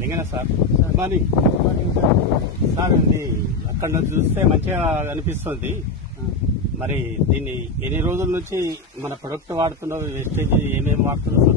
నిజంగా సార్ మరి సార్ ఇది అక్కడ నుంచి చూస్తే మంచిగా అనిపిస్తుంది. మరి దీన్ని ఎన్ని రోజుల నుంచి మన ప్రొడక్ట్ వాడుతున్నారు? వేస్టేజ్ ఏమేమి వాడుతున్నారు?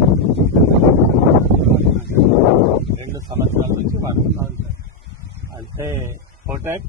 2 సంవత్సరాల నుంచి వాడుతున్నారు. అంటే కోటాక్,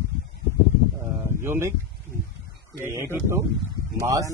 యూమిక్, 82, మాస్,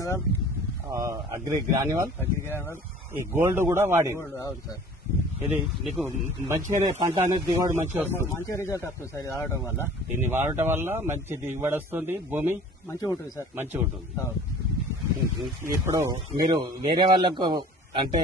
అగ్రి గ్రాన్యువల్, ఈ గోల్డ్ కూడా వాడి. ఇది మీకు మంచిగానే పంట అనేది దిగుబడి మంచిగా వస్తుంది. మంచి రిజల్ట్ వస్తుంది సార్. వాడడం వల్ల దీన్ని వాడటం వల్ల మంచి దిగుబడి వస్తుంది. భూమి మంచిగా ఉంటుంది సార్. మంచిగా ఉంటుంది. ఇప్పుడు మీరు వేరే వాళ్ళకు అంటే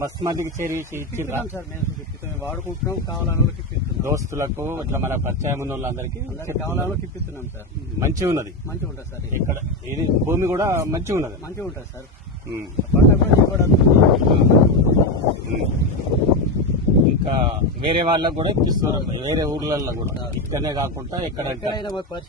మస్తు మందికి ఇచ్చిండ్రా సార్? మేము వాడుకుంటున్నాం, కావాలని వాళ్ళకి ఇప్పిస్తున్నాం. దోస్తులకు ఇట్లా మన పరిచయం ఉన్న వాళ్ళందరికీ కావాలని వాళ్ళకి ఇప్పిస్తున్నాం సార్. మంచిగా ఉన్నది. మంచిగా ఉంటుంది సార్. ఇక్కడ ఇది భూమి కూడా మంచిగా ఉన్నది. మంచిగా ఉంటుంది సార్. పంట కూడా ఇంకా వేరే వాళ్ళకు కూడా ఇప్పిస్తున్నారు. వేరే ఊర్లలో కూడా ఇక్కడనే కాకుండా ఎక్కడ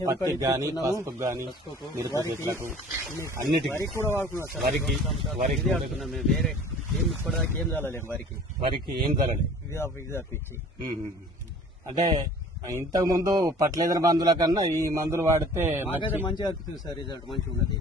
పత్తికి గానీ, పసుపుకి గానీ, మిరప చెట్లకు అన్నిటికీ కూడా వాడుకున్నాం సార్. వరికి వేరే ఏం ఇప్పటిదాకా ఏం చల్లలేము. వరికి ఏం జరగలేదు. ఇది తప్పించి అంటే ఇంతకు ముందు పట్లేదర మందుల కన్నా ఈ మందులు వాడితే మంచిగా అనిపిస్తుంది సార్. రిజల్ట్ మంచిగా ఉన్నది.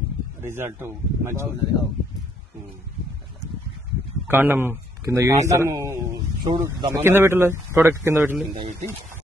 రిజల్ట్ మంచిగా ఉన్నది. కాండం కింద చూడు కింద పెట్టలేదు, ప్రొడక్ట్ కింద పెట్టలేదు.